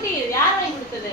குட்டி யார் வாங்கி கொடுத்தது?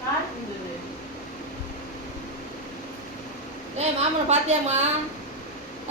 யார் கொடுத்தது? ஏய் மாமனை பாத்தியாமா?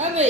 அபி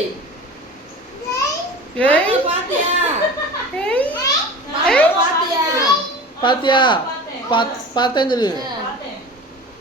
ஏய் பாத்தியா? பாத்தியா? பாத்தியா? பார்த்தேன்னு சொல்லு.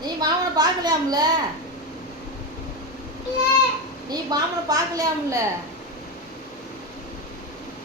நீ மாமனை பார்க்கலையாம்ல? நீ மாமனை பார்க்கலையாம்ல?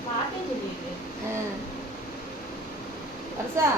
பார்த்தேன்னு சொல்லிட்டு. வருஷா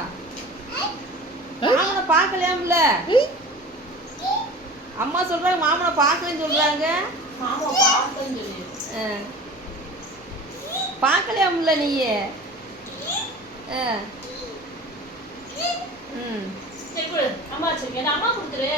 மாமனை பார்க்கலையாம்ல? அம்மா சொல்றாங்க மாமனை பார்க்கலன்னு சொல்றாங்க. மாமா பார்த்தேன்னு சொல்லிட்டு. பார்க்கலையாம்ல நீயே? சரி கொடு, அம்மா வச்சிருக்கேன். அம்மா கொடுத்துரு.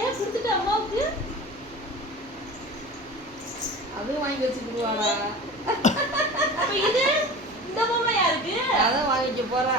ஏன் கொடுத்துட்டு அம்மாவுக்கு? அதுவும் வாங்கி வச்சுக்கிடுவாடா. அப்ப இது இந்த பொம்மை யாருக்கு? அதான் வாங்கிக்க போறா.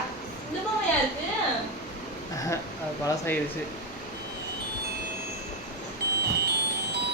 இந்த பொம்மை யாருக்கு? அது பழசாயிருச்சு.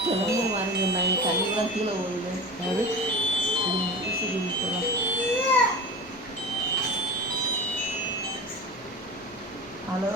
தினமும் வாங்கிருந்தாங்க, தண்ணிலாம் கீழே ஓடுது. அது ஹலோ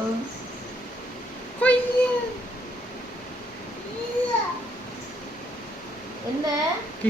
என்ன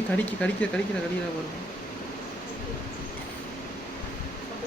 கடிக்கிற பாருங்க.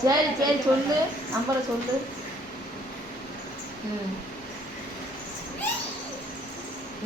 சரி சரி சொல்லு, நம்பரை சொல்லு. ம்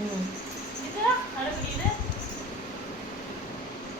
ம் இது அடப்பிடிது.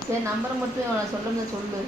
சரி நம்பரை மட்டும் சொல்லுங்க சொல்லு.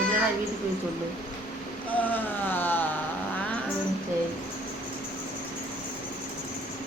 இல்லைனா வீட்டுக்கு போய் சொல்லு. சரி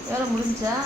வேலை முடிஞ்சா?